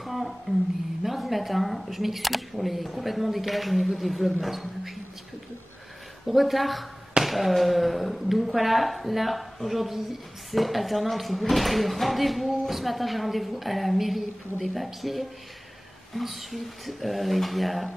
l'écran, on est mardi matin. Je m'excuse pour les complètement décalages au niveau des vlogmas. On a pris un petit peu de retard. Donc voilà, là aujourd'hui c'est alternant entre boulot et rendez-vous. Ce matin j'ai rendez-vous à la mairie pour des papiers. Ensuite il y a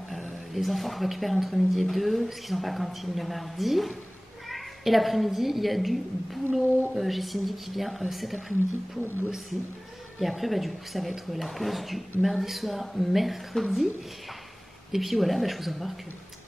les enfants qu'on récupère entre midi et 2 parce qu'ils n'ont pas cantine le mardi. Et l'après-midi il y a du boulot. J'ai Cindy qui vient cet après-midi pour bosser. Et après du coup ça va être la pause du mardi soir, mercredi. Et puis voilà, je vous embarque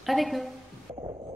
avec nous.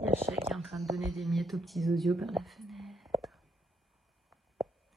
Il y a Chay qui est en train de donner des miettes aux petits osios par la fenêtre.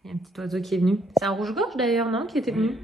Il y a un petit oiseau qui est venu. C'est un rouge-gorge d'ailleurs, non? Qui était venu.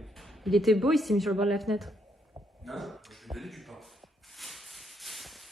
Il était beau, il s'est mis sur le bord de la fenêtre. Non, je vais donner du pain.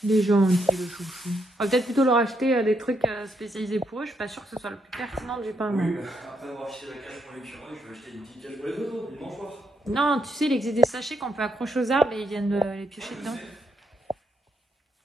Il est gentil le chouchou. On va peut-être plutôt leur acheter des trucs spécialisés pour eux. Je suis pas sûre que ce soit le plus pertinent du pain. Oui, après avoir acheté la cage pour l'écureuil, je vais acheter des petites cages pour les oiseaux, des mangeoires. Non, tu sais, il existe des sachets qu'on peut accrocher aux arbres et ils viennent les piocher dedans.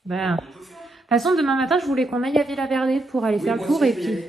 Ben. De toute façon, demain matin, je voulais qu'on aille à Villa Verde pour aller faire le tour et puis.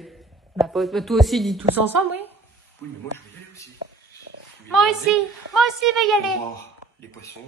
Toi aussi, dis tous ensemble, oui. Oui, mais moi je vais y aller aussi. Moi aussi, je vais y aller. Voir les poissons,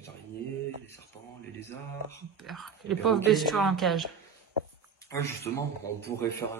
les araignées, les serpents, les lézards. Les pauvres bestiaux en cage. Ouais, justement, on pourrait faire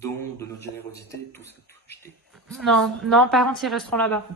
don de notre générosité, tout ça, tout jeter. Non, non, par contre, ils resteront là-bas.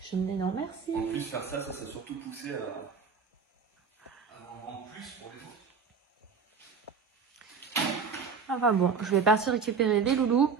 Je me dis non, merci. En plus, faire ça, ça surtout poussé à en vendre plus pour les autres. Enfin bon, je vais partir récupérer les loulous.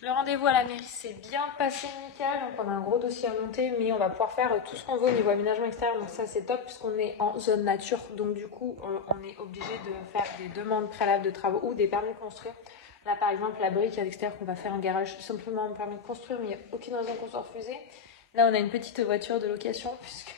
Le rendez-vous à la mairie s'est bien passé, nickel. Donc on a un gros dossier à monter, mais on va pouvoir faire tout ce qu'on veut au niveau aménagement extérieur. Donc ça c'est top puisqu'on est en zone nature. Donc du coup, on est obligé de faire des demandes préalables de travaux ou des permis de construire. Là par exemple, la brique à l'extérieur qu'on va faire un garage, tout simplement un permis de construire, mais il n'y a aucune raison qu'on soit refusé. Là on a une petite voiture de location puisque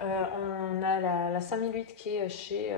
on a la 5008 qui est chez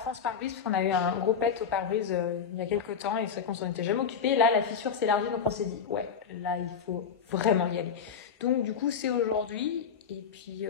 France Pare-Brise, parce qu'on a eu un gros pet au pare-brise il y a quelques temps et c'est vrai qu'on s'en était jamais occupé. Là, la fissure s'élargit, donc on s'est dit, ouais, là, il faut vraiment y aller. Donc, du coup, c'est aujourd'hui. Et puis.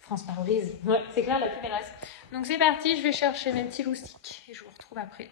France Pare-Brise. Ouais, c'est clair, la pub elle reste. Donc, c'est parti, je vais chercher mes petits loustiques et je vous retrouve après.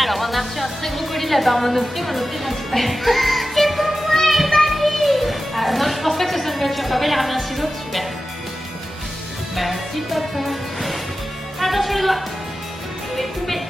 Alors, on a reçu un très gros colis de la part Monoprix. Monoprix, gentil. C'est pour moi, Emmanuel. Ah, non, je pense pas que ce soit une voiture. Papa, il a ramené un ciseau, super. Merci papa. Attention les doigts. Je vais couper.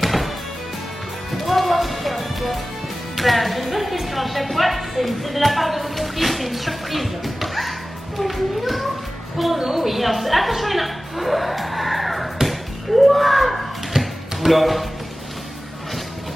J'ai une bonne question à chaque fois. C'est de la part de Monoprix, c'est une surprise. Pour nous. Pour nous, oui. Alors, attention les mains. Oula.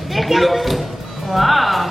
Des cadeaux. Waouh.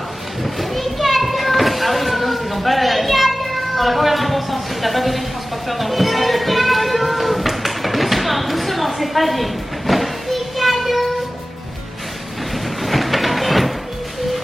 Des cadeaux. Ah oui, donc ils n'ont pas la. Des cadeaux. On l'a pas regardé dans le bon sens. Il t'a pas donné le transporteur dans le bon sens. Doucement, doucement, c'est fragile. Des cadeaux.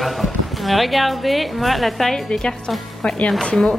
Attends. Regardez, moi, la taille des cartons. Ouais, il y a un petit mot.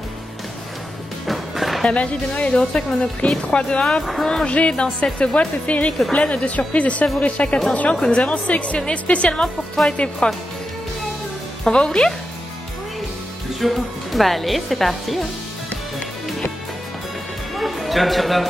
La magie de Noël est de retour avec Monoprix. 3, 2, 1. Plongez dans cette boîte féerique pleine de surprises et savourez chaque attention que nous avons sélectionnée spécialement pour toi et tes proches. On va ouvrir? C'est sûr? Bah allez, c'est parti. Hein. Tiens, tire là.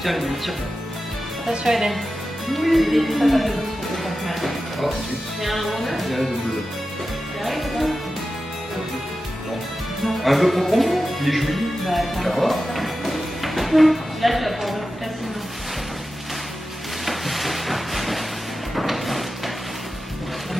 Tiens, tire. Attention Hélène. Oui. Oh, zut. Il y a un monde. Il y a un double. Non. Un peu profond, il est joli. Bah attends. Tu vas voir. Là, tu vas pouvoir ouvrir facilement.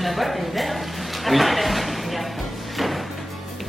La boîte, elle est belle. Hein. Oui. Regarde.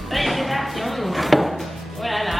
Ça y est, c'est parti, on ouvre. Voilà, là,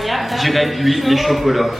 il y a... Direct, lui, les chocolats.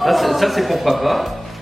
Ça c'est pour papa.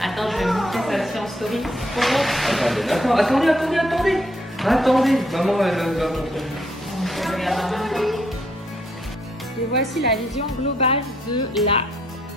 Attends, je vais montrer ça aussi en story. Pour vous. Attendez. Maman, elle va montrer. On regarde en même temps. Et voici la vision globale de la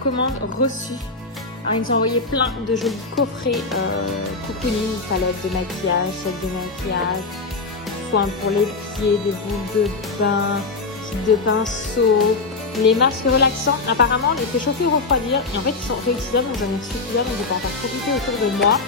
commande reçue. Alors, ils nous ont envoyé plein de jolis coffrets, cocooning, palettes de maquillage, sets de maquillage, soins pour les pieds, des boules de bain, kits de pinceau, les masques relaxants. Apparemment, les fait chauffer ou refroidir. Et en fait, ils sont réutilisables. Donc, j'en ai reçu plusieurs, donc je vais en faire profiter autour de moi.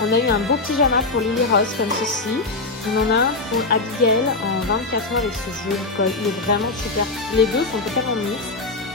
On a eu un beau pyjama pour Lily Rose, comme ceci. On en a un pour Abigail en 24 heures avec ce joli col. Il est vraiment super. Les deux sont totalement mix.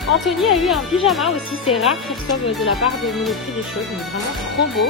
Anthony a eu un pyjama aussi. C'est rare qu'il reçoive de la part de Monoprix des choses. Mais vraiment trop beau.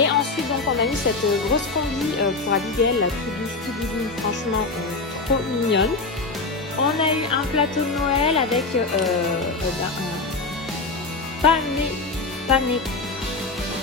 Et ensuite, donc, on a eu cette grosse combi pour Abigail, la tout douce, tout doudoune. Franchement, trop mignonne. On a eu un plateau de Noël avec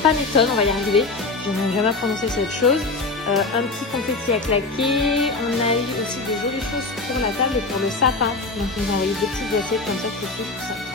panettone, on va y arriver. Je n'ai jamais prononcé cette chose. Un petit confetti à claquer. On a eu aussi des jolies choses pour la table et pour le sapin. Donc ils nous ont envoyé des petites assiettes comme ça qui sont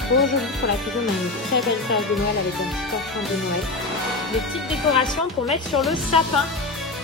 trop jolies pour la cuisine. On a une très belle table de Noël avec un petit torchon de Noël. Des petites décorations pour mettre sur le sapin.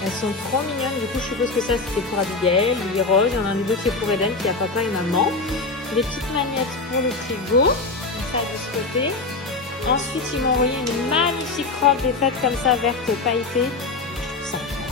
Elles sont trop mignonnes. Du coup je suppose que ça c'était pour Abigail. Il est rose. Il y en a un autre qui est pour Eden, qui a papa et maman. Des petites magnettes pour le frigo. Donc ça de ce côté. Ensuite ils m'ont envoyé une magnifique robe des fêtes comme ça, verte pailletée.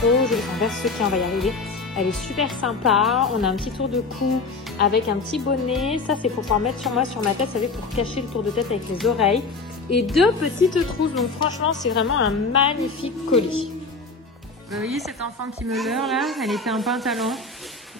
Je vais vers ce qui on va y arriver. Elle est super sympa. On a un petit tour de cou avec un petit bonnet. Ça c'est pour pouvoir mettre sur moi, sur ma tête, ça fait pour cacher le tour de tête avec les oreilles. Et 2 petites trousses. Donc franchement c'est vraiment un magnifique colis. Vous voyez cet enfant qui me leurre là, elle était un pantalon.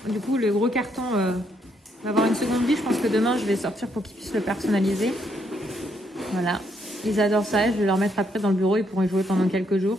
Du coup le gros carton va avoir une seconde vie. Je pense que demain je vais sortir pour qu'ils puissent le personnaliser. Voilà. Ils adorent ça, je vais leur mettre après dans le bureau, ils pourront y jouer pendant quelques jours.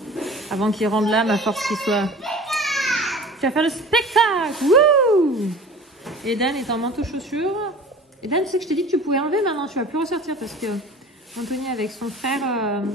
Avant qu'ils rendent l'âme, à force qu'ils soient... Tu vas faire le spectacle. Wouh! Eden est en manteau chaussures. Eden, tu sais que je t'ai dit que tu pouvais enlever maintenant, tu vas plus ressortir parce que Anthony avec son frère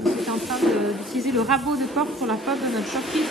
était en train d'utiliser le rabot de porte pour la porte de notre surprise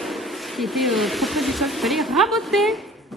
qui était trop près du sol. Il fallait raboter.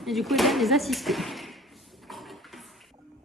Et du coup, Eden les assistait.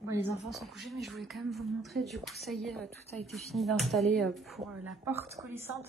Bon, les enfants sont couchés, mais je voulais quand même vous montrer. Du coup, ça y est, tout a été fini d'installer pour la porte coulissante.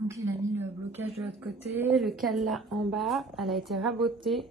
Donc, il a mis le blocage de l'autre côté, le cadenas en bas. Elle a été rabotée,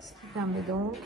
ce qui permet donc...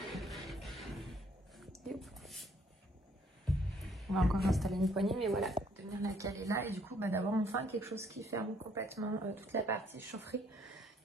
On va encore installer une poignée, mais voilà, de venir la caler là. Et du coup, d'avoir enfin quelque chose qui ferme complètement toute la partie chaufferie.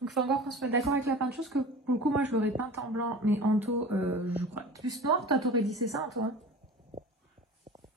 Donc il faut encore qu'on se mette d'accord avec la peinture, parce que pour le coup moi je l'aurais peinte en blanc, mais Anto, je crois, plus noir, toi t'aurais dit c'est ça Anto hein?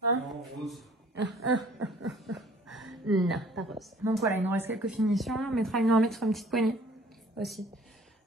Non, rose. Non, pas rose. Donc voilà, il nous reste quelques finitions, on mettra une ornette sur une petite poignée aussi.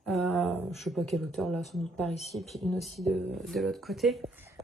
Je sais pas quelle hauteur là, sans doute par ici, puis une aussi de l'autre côté,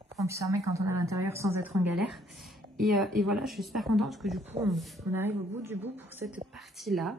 pour qu'on puisse fermer quand on est à l'intérieur sans être en galère. Et voilà, je suis super contente, parce que du coup on arrive au bout du bout pour cette partie-là.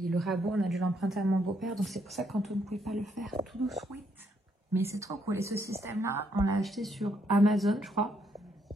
Et le rabot, on a dû l'emprunter à mon beau-père, donc c'est pour ça qu'Anto ne pouvait pas le faire tout de suite. Mais c'est trop cool. Et ce système-là, on l'a acheté sur Amazon, je crois.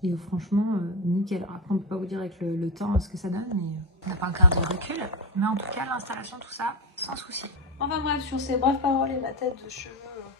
Et franchement, nickel. Après, on ne peut pas vous dire avec le temps ce que ça donne, mais on n'a pas encore de recul. Mais en tout cas, l'installation, tout ça, sans souci. Enfin bref, sur ces brèves paroles et ma tête de cheveux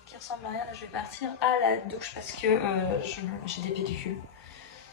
qui ressemble à rien, là, je vais partir à la douche parce que j'ai des pellicules.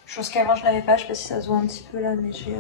Chose qu'avant, je n'avais pas. Je sais pas si ça se voit un petit peu là, mais j'ai...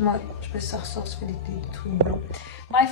Ouais, je peux ça ressort, ça fait des trucs blancs. Bref,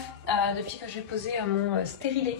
depuis que j'ai posé mon stérilet,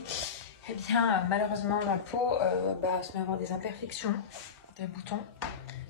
eh bien malheureusement ma peau se met à avoir des imperfections, des boutons.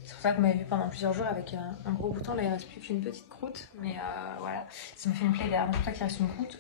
C'est pour ça que vous m'avez vu pendant plusieurs jours avec un gros bouton. Là il ne reste plus qu'une petite croûte, mais voilà, ça me fait une plaie derrière, donc c'est pour ça qu'il reste une croûte.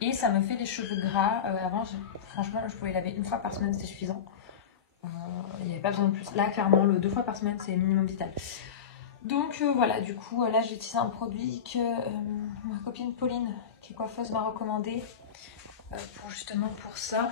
Et ça me fait des cheveux gras. Avant, franchement, je pouvais laver une fois par semaine, c'était suffisant. Il n'y avait pas besoin de plus. Là, clairement, le 2 fois par semaine, c'est le minimum vital. Donc voilà, du coup là j'ai utilisé un produit que ma copine Pauline, qui est coiffeuse, m'a recommandé pour ça.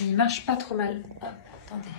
Et il marche pas trop mal. Hop, attendez,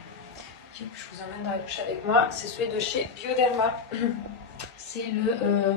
je vous emmène dans la douche avec moi. C'est celui de chez Bioderma. C'est le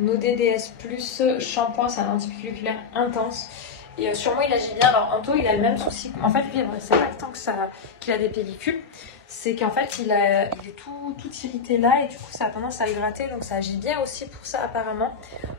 NoDDS Plus shampoing, c'est un antipelliculaire intense. Et sur moi il agit bien. Alors Anto il a le même souci. En fait lui c'est pas tant que ça qu'il a des pellicules. C'est qu'en fait il est tout irrité là et du coup ça a tendance à le gratter, donc ça agit bien aussi pour ça apparemment.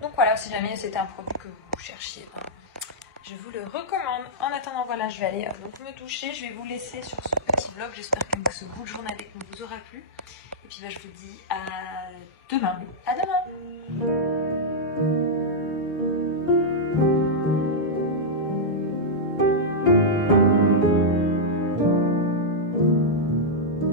Donc voilà, si jamais c'était un produit que vous cherchiez, je vous le recommande. En attendant voilà, je vais aller donc me doucher, je vais vous laisser sur ce petit vlog. J'espère que ce bout de journée avec nous vous aura plu. Et puis je vous dis à demain. À demain.